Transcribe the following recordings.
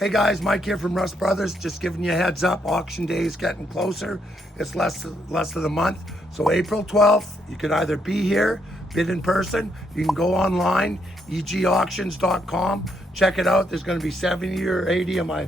Hey guys, Mike here from Rust Brothers. Just giving you a heads up, auction day is getting closer. It's less of the month. So April 12th, you can either be here, bid in person, you can go online, egauctions.com, check it out. There's gonna be 70 or 80 of my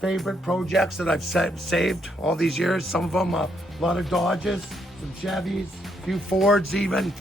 favorite projects that I've saved all these years. Some of them, a lot of Dodges, some Chevys, a few Fords even,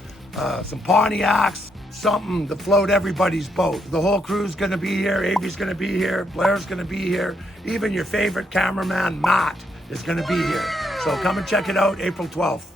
some Pontiacs, something to float everybody's boat. The whole crew's gonna be here. Avery's gonna be here. Blair's gonna be here. Even your favorite cameraman, Matt, is gonna be here. So come and check it out, April 12th.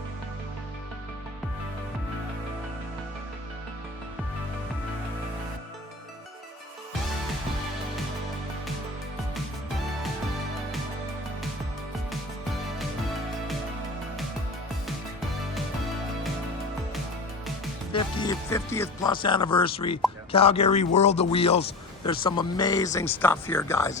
'50th plus anniversary, Calgary World of Wheels. There's some amazing stuff here, guys.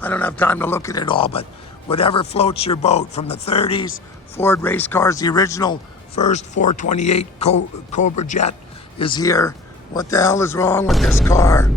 I don't have time to look at it all, but whatever floats your boat, from the 30s, Ford race cars, the original first 428 Cobra Jet is here. What the hell is wrong with this car?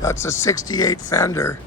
That's a 68 Fender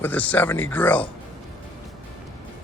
with a 70 grill.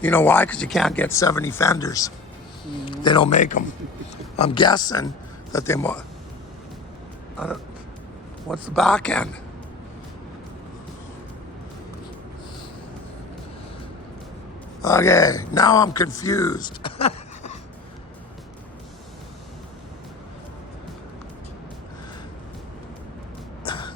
You know why? Because you can't get 70 Fenders. They don't make them. I'm guessing that what's the back end? Okay, now I'm confused.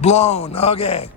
Blown, okay.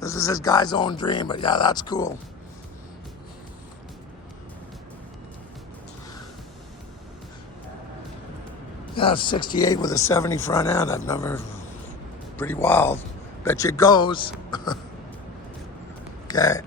This is this guy's own dream, but yeah, that's cool. Yeah, 68 with a 70 front end. I've never, pretty wild. Bet you it goes. Okay.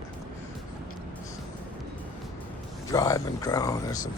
Driving crown, there's some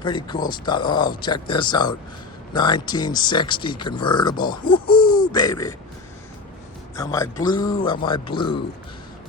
pretty cool stuff. Oh, check this out. 1960 convertible. Woohoo, baby. Am I blue? Am I blue?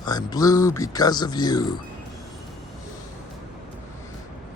I'm blue because of you.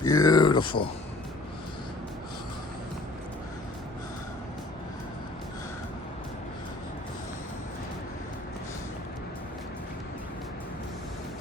Beautiful.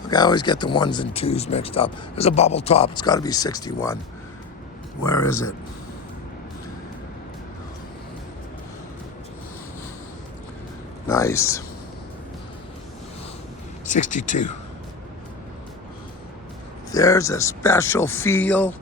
I always get the ones and twos mixed up. There's a bubble top. It's got to be 61. Where is it? Nice. 62. There's a special feel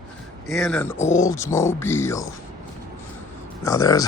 in an Oldsmobile. Now there's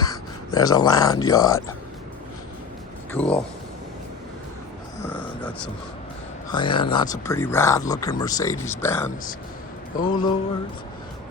a land yacht. Cool. Got some high-end, that's a pretty rad looking Mercedes-Benz. Oh Lord,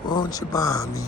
won't you buy me?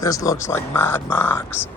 This looks like Mad Max.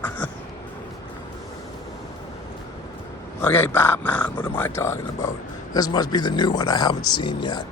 Okay, Batman, what am I talking about? This must be the new one I haven't seen yet.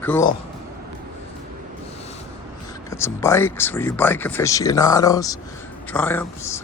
Cool. Got some bikes for you bike aficionados. Triumphs.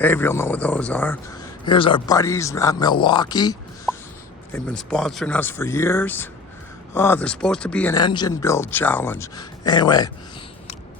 Avery will know what those are. Here's our buddies at Milwaukee. They've been sponsoring us for years. Oh, there's supposed to be an engine build challenge. Anyway,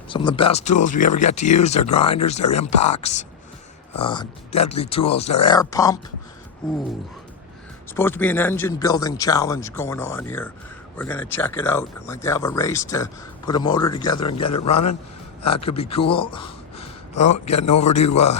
some of the best tools we ever get to use, their grinders, their impacts, deadly tools, their air pump. Ooh, supposed to be an engine building challenge going on here. We're gonna check it out. Like they have a race to put a motor together and get it running. That could be cool. Oh, getting over to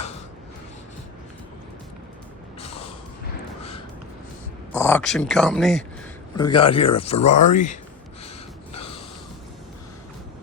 auction company. What do we got here? A Ferrari.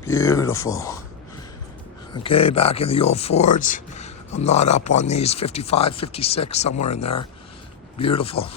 Beautiful. Okay, back in the old Fords. I'm not up on these, 55, 56, somewhere in there. Beautiful.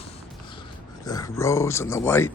The rose and the white.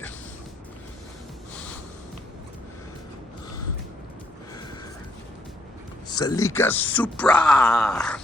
Celica Supra.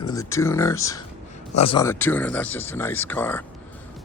Into the tuners. That's not a tuner, that's just a nice car.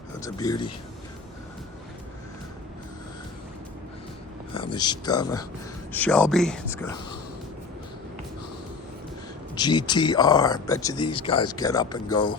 That's a beauty. This Shelby, it's got a GTR. Bet you these guys get up and go.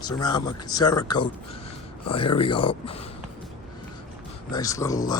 Ceramic, Cerakote. Oh, here we go. Nice little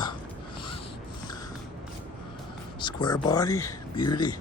Square body, beauty,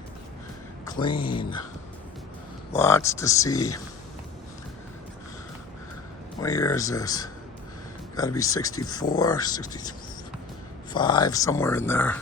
clean. Lots to see. What year is this? Gotta be 64, 65, somewhere in there.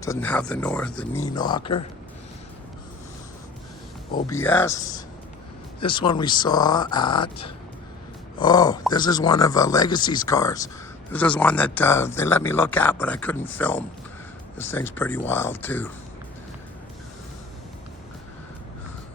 Doesn't have the knee knocker. OBS. This one we saw at, oh, this is one of Legacy's cars. This is one that they let me look at, but I couldn't film. This thing's pretty wild too.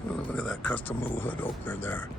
Oh, look at that custom little hood opener there.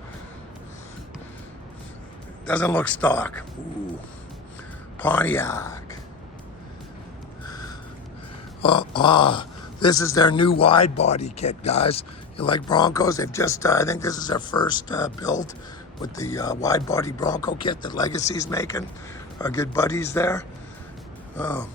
Doesn't look stock. Ooh. Pontiac. Oh, this is their new wide body kit, guys. You like Broncos? They've just, I think this is their first build with the wide body Bronco kit that Legacy's making. Our good buddies there. Oh.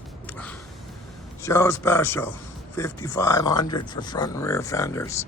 Show special. 5,500 for front and rear fenders.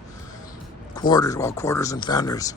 Quarters and fenders.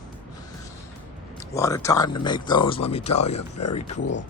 A lot of time to make those, let me tell you. Very cool.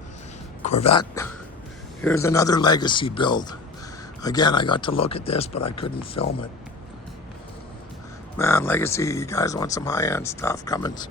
Corvette. Here's another Legacy build. Again, I got to look at this, but I couldn't film it. Man, Legacy, you guys want some high-end stuff? Come and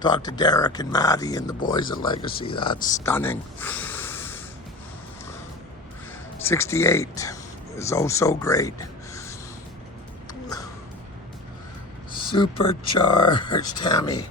talk to Derek and Maddie and the boys at Legacy. That's stunning. 68 is oh so great. Supercharged Hemi.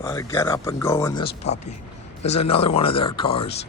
Got to get up and go in this puppy. There's another one of their cars.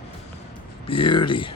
Beauty.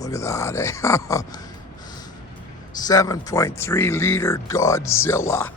Look at that, eh? 7.3 liter Godzilla.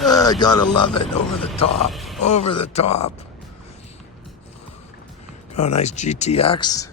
I gotta love it. Over the top. Over the top. Oh, nice GTX.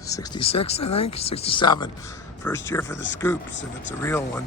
66, I think. 67. First year for the scoops, if it's a real one.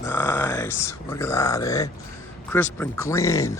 Nice. Look at that, eh? Crisp and clean.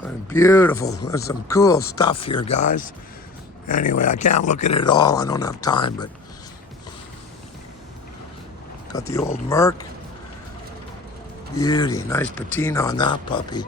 And beautiful. There's some cool stuff here, guys. Anyway, I can't look at it all. I don't have time, but got the old Merc. Beauty. Nice patina on that puppy.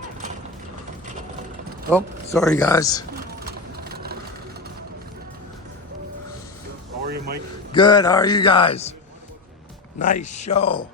Oh, sorry, guys. How are you, Mike? Good. How are you guys? Nice show.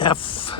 F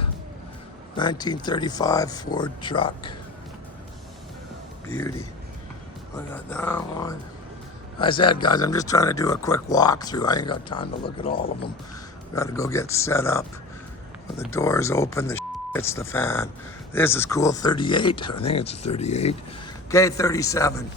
1935 Ford truck. Beauty. Look at that one. I said, guys, I'm just trying to do a quick walkthrough. I ain't got time to look at all of them. Got to go get set up. When the doors open, the hits the fan. This is cool. 38. I think it's a 38. Okay, 37.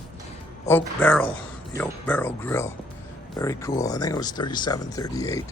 Oak barrel. The oak barrel grill. Very cool. I think it was 37, 38.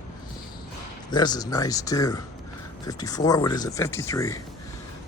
This is nice too. 54. What is it? 53.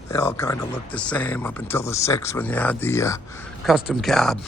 They all kind of look the same up until the 6 when you had the custom cab.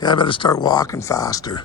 Yeah, I better start walking faster.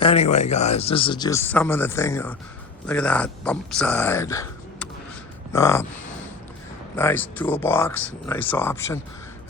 Anyway, guys, this is just some of the things. Look at that bump side. Nice toolbox, nice option.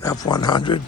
F100.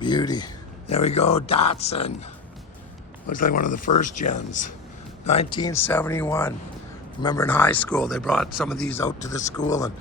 Beauty. There we go, Datsun. Looks like one of the first gens. 1971. Remember in high school, they brought some of these out to the school and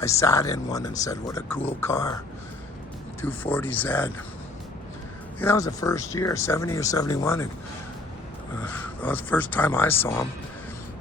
I sat in one and said, what a cool car. 240Z. I think that was the first year, 70 or 71. That was the first time I saw them.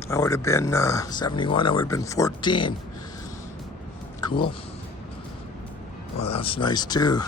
I would have been 71, I would have been 14. Cool. Well, that's nice too.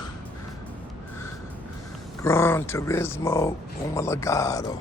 Gran Turismo Omologado.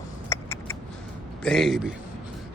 Baby.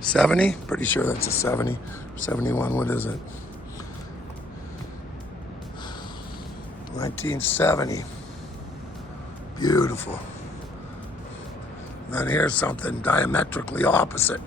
70? Pretty sure that's a 70. 71, what is it? 1970. Beautiful. Then here's something diametrically opposite.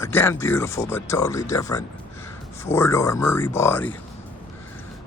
Again, beautiful, but totally different. Four-door Murray body.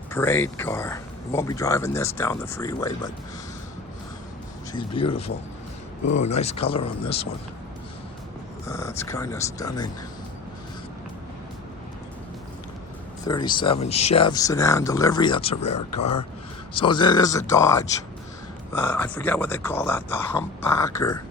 Parade car. We won't be driving this down the freeway, but she's beautiful. Ooh, nice color on this one. That's kind of stunning. 37 Chev sedan delivery. That's a rare car. So it is a Dodge. I forget what they call that, the humpback or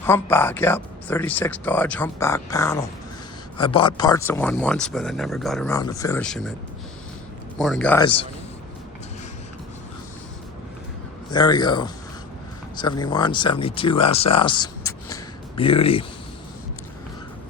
humpback, yep. 36 Dodge humpback panel. I bought parts of one once, but I never got around to finishing it. Morning, guys. There we go. 71, 72 SS. Beauty.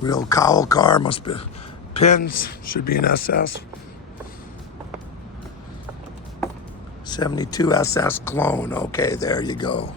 Real cowl car, must be pins, should be an SS. 72 SS clone. Okay, there you go.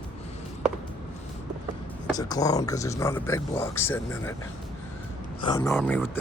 It's a clone because there's not a big block sitting in it. Normally with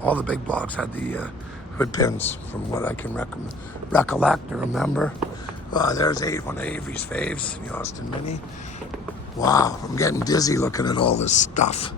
all the big blocks had the hood pins from what I can recollect or remember. There's one of Avery's faves, the Austin Mini. Wow, I'm getting dizzy looking at all this stuff.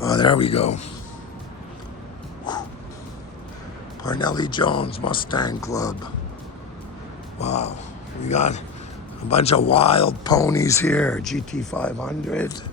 Oh, there we go. Parnelli Jones Mustang Club. Wow, we got a bunch of wild ponies here. GT500,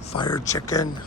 Fire Chicken.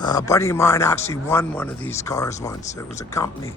A buddy of mine actually won one of these cars once. It was a company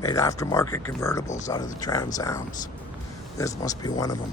made aftermarket convertibles out of the Trans Ams. This must be one of them.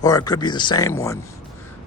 Or it could be the same one.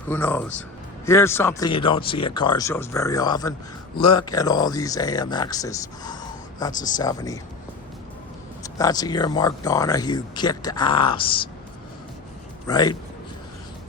Who knows? Here's something you don't see at car shows very often. Look at all these AMXs. That's a 70. That's a year Mark Donahue kicked ass, right?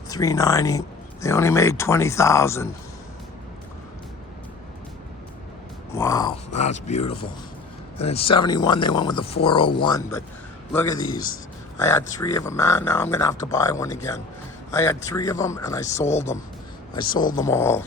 390. They only made 20,000. Wow, that's beautiful. And in 71, they went with the 401, but look at these. I had 3 of them, man. Now I'm gonna have to buy one again. I had 3 of them and I sold them. I sold them all.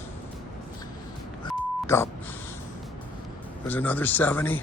Up. There's another 70.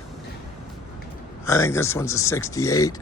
I think this one's a 68.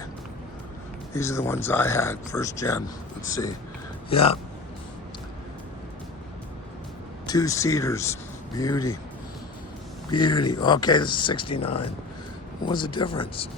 These are the ones I had, first gen. Let's see. Yeah. 2-seaters. Beauty. Beauty. Okay, this is 69. What was the difference?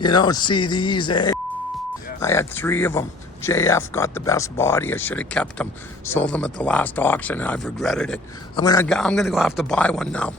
You don't see these, eh? Yeah. I had 3 of them. JF got the best body. I should have kept them. Sold them at the last auction, and I've regretted it. I'm gonna go have to buy one now.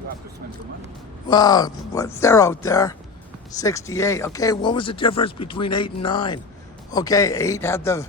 You have to spend some money. Well, they're out there. 68. Okay, what was the difference between 8 and 9? Okay, 8 had the.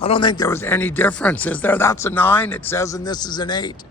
I don't think there was any difference, is there? That's a 9. It says, and this is an 8.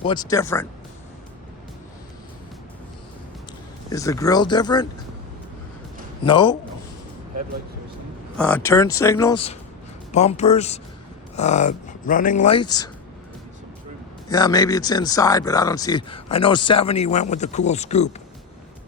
What's different? Is the grill different? No. Headlights. Turn signals, bumpers, running lights. Yeah, maybe it's inside, but I don't see. I know 70 went with the cool scoop.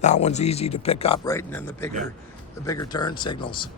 That one's easy to pick up, right? And then the bigger turn signals.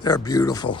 They're beautiful.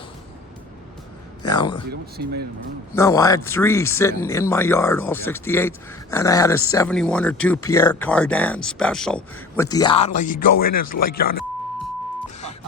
Yeah. You don't see made in Rome. No, I had 3 sitting in my yard, all 68s, and I had a 71 or 2 Pierre Cardin special with the ad. Like you go in, it's like you're on.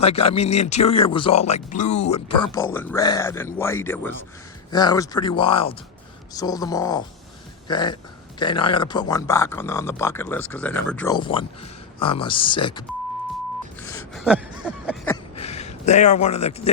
Like, I mean, the interior was all like blue and purple and red and white. It was pretty wild. Sold them all. Okay, now I got to put one back on the bucket list because I never drove one. I'm a sick. They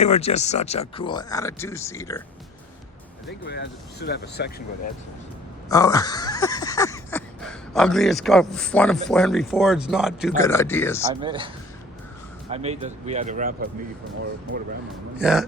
were just such a cool, and a 2-seater. I think we should have a section with that. Oh, ugliest car. One of Henry Ford's not too good ideas. I made that. We had a wrap-up meeting for more around. Yeah.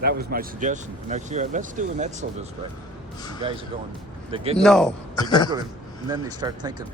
That was my suggestion. Next year, let's do an Edsel this way. The guys are going. They giggle. No. They giggle, and then they start thinking,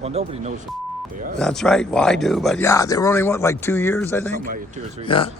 well, nobody knows what they are. That's right. Well, I do, but yeah, they were only like 2 years, I think. Something like 2 or 3 Yeah. years.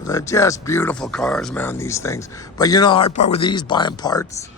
They're just beautiful cars, man, these things. But you know, hard part with these, buying parts.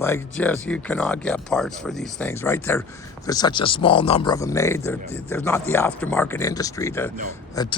Like, just, you cannot get parts for these things, right? There's such a small number of them made. There's not the aftermarket industry to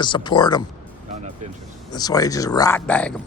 support them. Not enough interest. That's why you just rat bag them.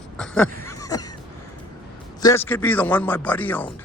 This could be the one my buddy owned.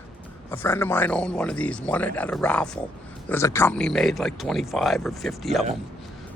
A friend of mine owned one of these, won it at a raffle. There was a company made like 25 or 50 of them.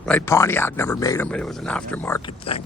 Right? Pontiac never made them, but it was an aftermarket thing.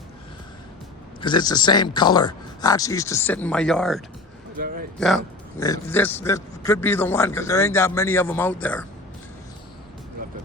Because it's the same color. I actually used to sit in my yard. Is that right? Yeah. This could be the one because there ain't that many of them out there. You have to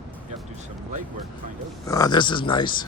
do some light work to find out. Oh, this is nice.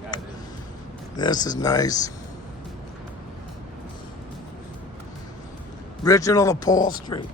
Yeah, it is. This is nice. Original upholstery.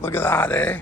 Look at that, eh?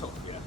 So, yeah.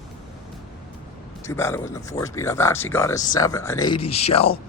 Too bad it wasn't a 4-speed. I've actually got an 80 Shell.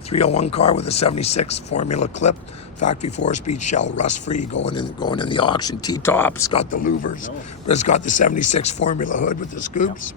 301 car with a 76 Formula clip, factory 4-speed shell, rust-free, going in the auction. T-top, it's got the louvers, but it's got the 76 Formula hood with the scoops.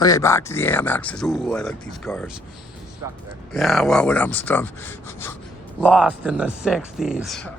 Okay, back to the AMXs. Ooh, I like these cars. Stuck there. Yeah, well, when I'm stuck, lost in the 60s.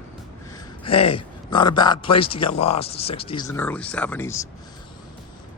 Hey, not a bad place to get lost, the 60s and early 70s.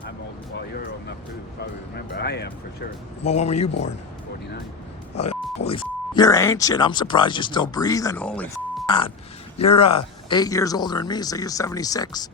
I'm old. Well, you're old enough to probably remember. I am for sure. Well, when were you born? 49. Holy you're ancient. I'm surprised you're still breathing. Holy man. You're 8 years older than me, so you're 76.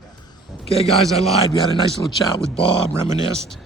Okay, guys, I lied. We had a nice little chat with Bob, reminisced.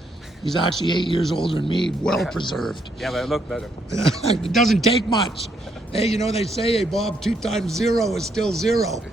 He's actually 8 years older than me, well preserved. Yeah, but I look better. It doesn't take much. Hey, you know, they say, hey, Bob, 2 times 0 is still 0.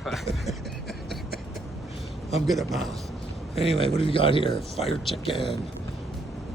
I'm good at math. Anyway, what do we got here? Fire chicken.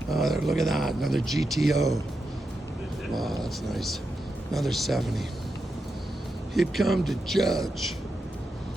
Oh, look at that. Another GTO. Wow, that's nice. Another 70. Here come to Judge.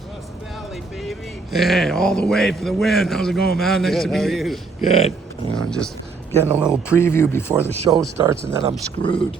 Rust Valley, baby. Hey, all the way for the win. How's it going, man? Nice to meet you. Good. I'm just getting a little preview before the show starts, and then I'm screwed.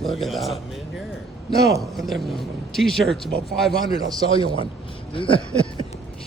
Look at that. Something in here. No, and then T-shirts, about 500. I'll sell you one.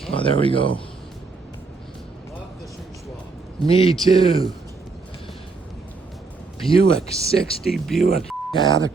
Oh, there we go. Love the shoe swap. Me too. Buick, 60 Buick. I had a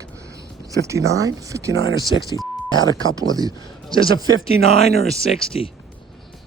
59 or 60. I had a couple of these. Is this a 59 or a 60?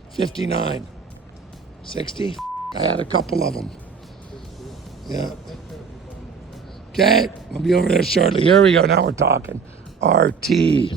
59. 60? I had a couple of them. Yeah. Okay, I'll be over there shortly. Here we go. Now we're talking. RT.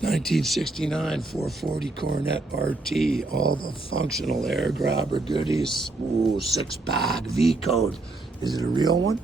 1969 440 Coronet RT. All the functional air grabber goodies. Ooh, 6-pack V code. Is it a real one?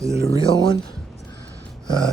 Is it a real one?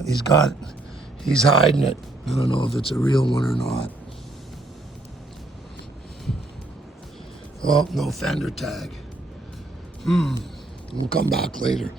He's hiding it. I don't know if it's a real one or not. Oh, no fender tag. We'll come back later.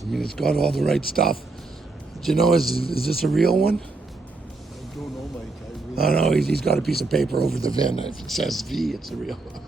I mean, it's got all the right stuff. Do you know, is this a real one? I don't know, Mike. I don't know, he's got a piece of paper over the VIN. If it says V, it's a real one.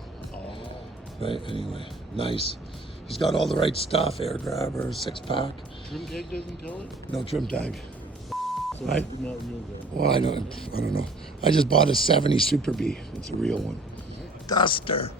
Right, anyway, nice. He's got all the right stuff, air grabber, 6-pack. Trim tag doesn't tell it? No trim tag. So I- it's not real then. Well, I don't know. I just bought a 70 Super B. It's a real one. Duster.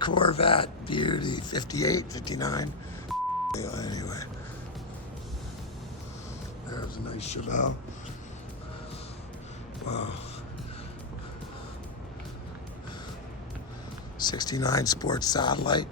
Corvette, beauty, 58, 59. Anyway. There's a nice Chevelle. Wow. 69 Sports Satellite.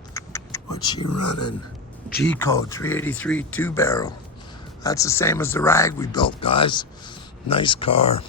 What's she running? G code 383 2-barrel. That's the same as the rag we built, guys. Nice car.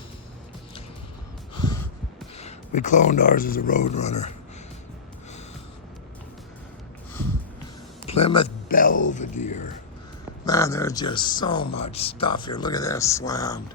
We cloned ours as a Roadrunner. Plymouth Belvedere. Man, there's just so much stuff here. Look at this, slammed.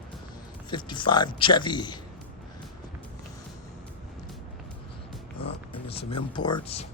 55 Chevy. Oh, and some imports.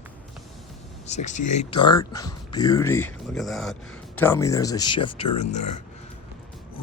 68 Dart. Beauty. Look at that. Tell me there's a shifter in there.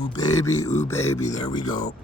Ooh, baby. Ooh, baby. There we go.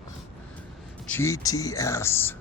GTS.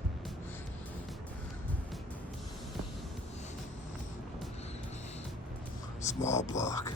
Small block.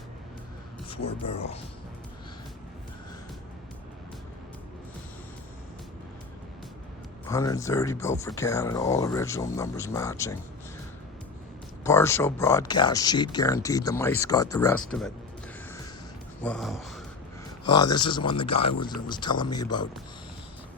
4-barrel. $130 built for Canada, all original, numbers matching. Partial broadcast sheet guaranteed. The mice got the rest of it. Wow. Oh, this is the one the guy was telling me about.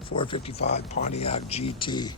455 Pontiac GT.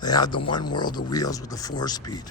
They had the one world of wheels with the 4-speed.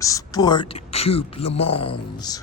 Sport Coupe Le Mans.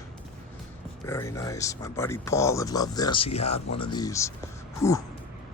Very nice. My buddy Paul would love this. He had one of these. Whew.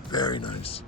Very nice.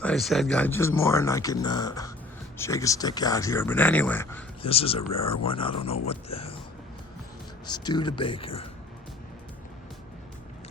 Like I said, guys, just more than I can shake a stick at here. But anyway, this is a rare one. I don't know what the hell. Studebaker.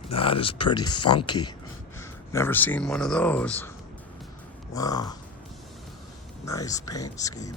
That is pretty funky. Never seen one of those. Wow. Nice paint scheme.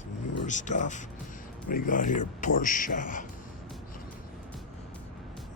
Some newer stuff. What do you got here? Porsche.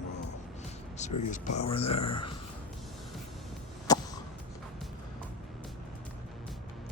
Wow. Serious power there.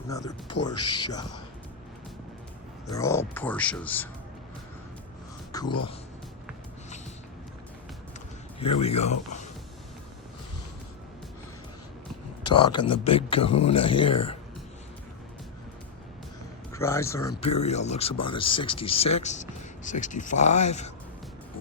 Another Porsche. They're all Porsches. Cool. Here we go. Talking the big kahuna here. Chrysler Imperial looks about a 66, 65.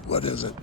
What is it?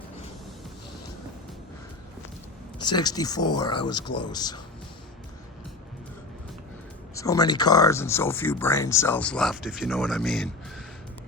64, I was close. So many cars and so few brain cells left, if you know what I mean.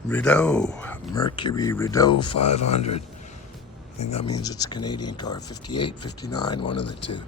Rideau, Mercury Rideau 500. I think that means it's a Canadian car. 58, 59, one of the two.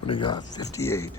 What do you got? 58.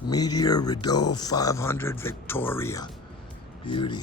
Meteor Rideau 500 Victoria. Beauty.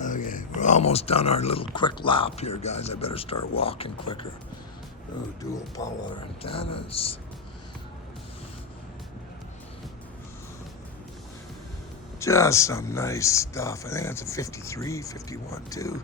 Okay, we're almost done our little quick lap here, guys. I better start walking quicker. Oh, dual power antennas. Just some nice stuff. I think that's a 53, 51 too.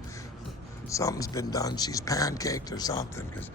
Something's been done. She's pancaked or something because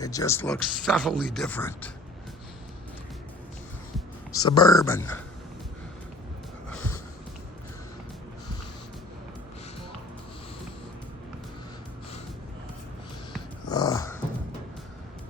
it just looks subtly different. Suburban.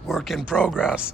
Work in progress.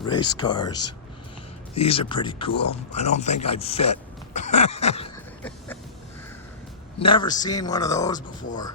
Race cars. These are pretty cool. I don't think I'd fit. Never seen one of those before.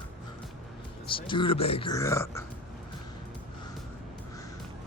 Studebaker,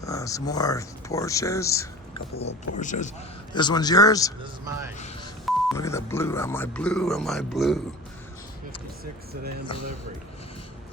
yeah. Some more Porsches. A couple old Porsches. This one's yours? This is mine. Look at the blue. Am I blue? Am I blue? 56 sedan delivery.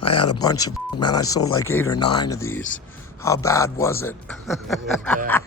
I had a bunch of, man, I sold like 8 or 9 of these. How bad was it? It was bad.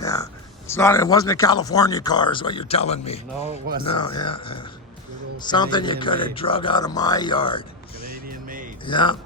Yeah. It wasn't a California car is what you're telling me. No, it wasn't. No, yeah. Good old Something you Canadian could have made. drug out of my yard. Canadian made. Yeah.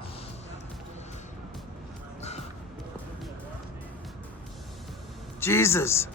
Jesus.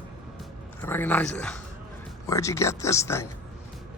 I recognize it. Where'd you get this thing?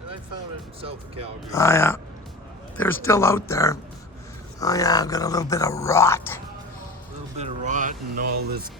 I found it in south of Calgary. Oh, yeah. They're still out there. Oh, yeah, I've got a little bit of rot. A little bit of rot and all this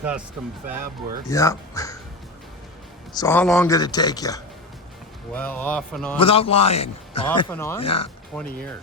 custom fab work. Yeah. So how long did it take you? Well, off and on. Without lying. Off and on? Yeah. 20 years.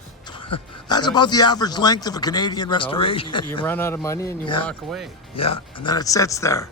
That's about the average length of a Canadian restoration. No, you run out of money and you Yeah. walk away. Yeah, and then it sits there.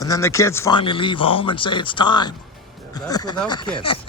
And then the kids finally leave home and say it's time. That's without kids.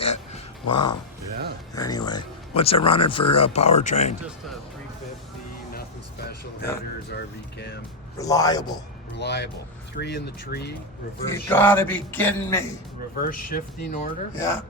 Wow. Yeah. Anyway, what's it running for powertrain? Just a 350, nothing special. Yeah. Headers, RV cam. Reliable. Reliable. 3 in the tree. You gotta be kidding me. Reverse shifting order. Yeah.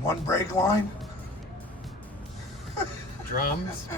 One brake line? Drums.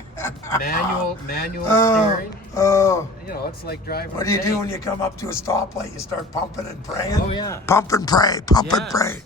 Manual Oh, steering. oh. You know, it's like driving. What a do you do tank. when you come up to a stoplight? You start pumping and praying? Oh, yeah. Pump and pray, pump and Yes. pray.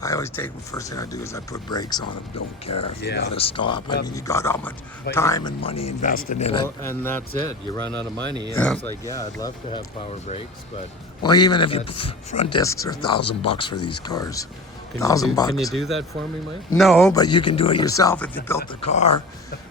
I always take, the first thing I do is I put brakes on them. Don't care if you Yeah. gotta stop. I Well, mean, you got how much but time and money invested in Well, it. and that's it. You run out of money, and Yeah. it's like, yeah, I'd love to have power brakes, but Well, even if you That's- front discs are $1,000 for these cars. can $1,000 Can you do that for me, Mike? No, but you can do it yourself if you built the car.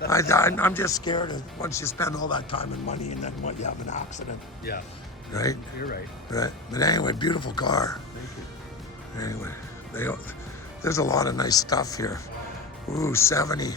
I'm just scared of once you spend all that time and money and then what, you have an accident, Yeah, right? you're right. Right. But anyway, beautiful car. Thank you. Anyway, there's a lot of nice stuff here. Ooh, 70.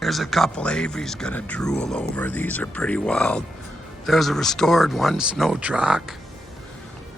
There's a couple Avery's gonna drool over. These are pretty wild. There's a restored one, snow track.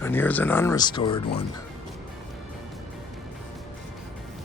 And here's an unrestored one.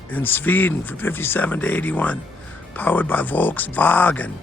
In Sweden for 57 to 81. Powered by Volkswagen.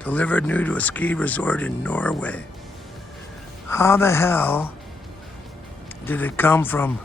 Delivered new to a ski resort in Norway. How the hell did it come from?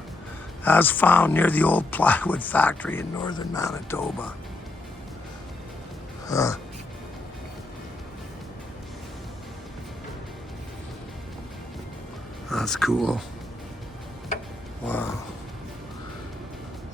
As found near the old plywood factory in northern Manitoba. Huh. That's cool. Wow.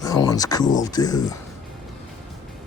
That one's cool too.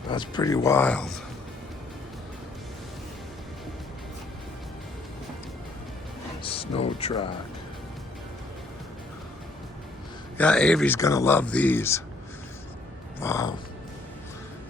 That's pretty wild. Snow track. Yeah, Avery's gonna love these. Wow.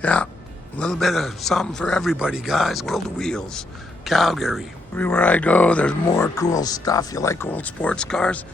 Yeah, a little bit of something for everybody, guys. World of Wheels, Calgary. Everywhere I go, there's more cool stuff. You like old sports cars?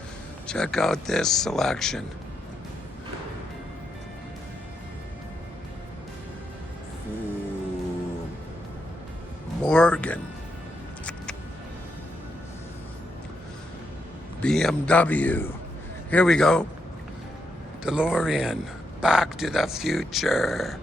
Check out this selection. Ooh. Morgan. BMW. Here we go. DeLorean. Back to the Future.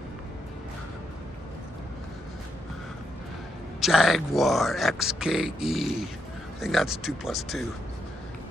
Jaguar XKE. I think that's 2+2.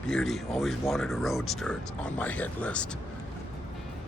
Beauty. Always wanted a Roadster. It's on my hit list.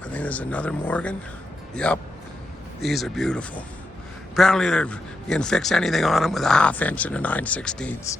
I think there's another Morgan. Yep. These are beautiful. Apparently you can fix anything on them with a 1/2 inch and a 9/16.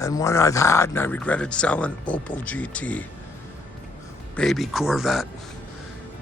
And one I've had and I regretted selling, Opel GT. Baby Corvette.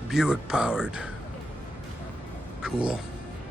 Buick powered. Cool.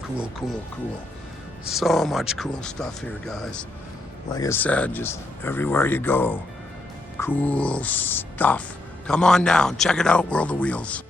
Cool, cool, cool. So much cool stuff here, guys. Like I said, just everywhere you go, cool stuff. Come on down, check it out, World of Wheels.